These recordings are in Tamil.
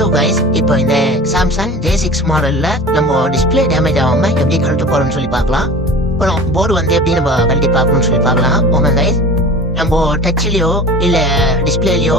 ஹலோ கைஸ், இப்போ இந்த சாம்சங் J6 மாடல்ல நம்ம டிஸ்பிளே டேமேஜ் ஆகாம எப்படி கழட்ட போறோம்னு சொல்லி பார்க்கலாம். அப்புறம் போர்டு வந்து எப்படி நம்ம கழட்டி பார்க்கணும்னு சொல்லி பார்க்கலாம். ஓகே கைஸ், நம்ம டச்லயோ இல்ல டிஸ்பிளேலயோ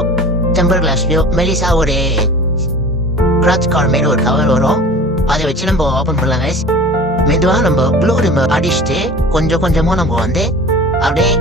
டெம்பர் கிளாஸ்லயோ மெலிசா ஒரு கிராச் கார்டு மாரி ஒரு கவர் வரும். அதை வச்சு நம்ம ஓப்பன் பண்ணலாம் கைஸ். மெதுவா நம்ம ப்ளூ ரிம் அடிச்சுட்டு கொஞ்சம் கொஞ்சமா நம்ம வந்து அப்படியே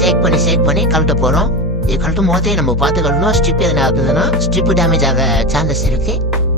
சேக் பண்ணி கழட்ட போறோம். இது கழட்டும் போதே நம்ம பார்த்து கழட்டணும். ஸ்ட்ரிப் எதுனா ஆகுதுன்னா ஸ்ட்ரிப் டேமேஜ் ஆக சான்சஸ் இருக்கு.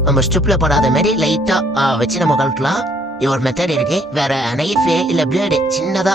நம்ம ஸ்ட்ரிப்ல படாத மாதிரி லைட்டா வச்சு நம்ம கழட்டலாம். இது ஒரு மெத்தட் இருக்கு. வேற நைஃபு இல்ல பிளேடு சின்னதா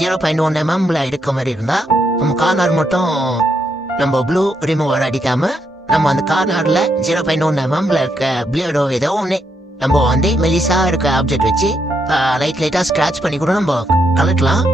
0.1 mm இருக்க மாதிரி இருந்தா நம்ம கார்னர் மட்டும் நம்ம ப்ளூ ரிமூவர் அடிக்காம நம்ம அந்த கார்னர்ல 0.1 mm இருக்க பிளேடோ ஏதோ ஒண்ணு நம்ம வந்து மெலிசா இருக்க ஆப்ஜெக்ட் வச்சு லைட்டா ஸ்கிராச் பண்ணி கூட நம்ம கழட்டலாம்.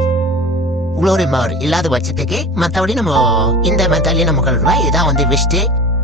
க்ளோரி மார் இல்லாத பட்சத்துக்கு மற்றபடி நம்ம இந்த மெத்தட்லயே நம்ம கழட்டலாம். இதுதான் வந்து பெஸ்ட்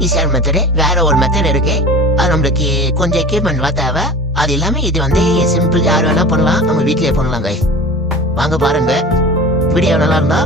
ஈஸியான மெத்தடு. வேற ஒரு மெத்தட் இருக்கு, அது நம்மளுக்கு கொஞ்சம் எக்யூப்மெண்ட்லாம் தேவை. அது இல்லாம இது வந்து சிம்பிள், யார் வேணா பண்ணலாம், நம்ம வீட்லயே பண்ணலாம் கைஸ். வாங்க பாருங்க. வீடியோ நல்லா இருந்தா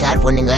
ஷேர் பண்ணுங்க.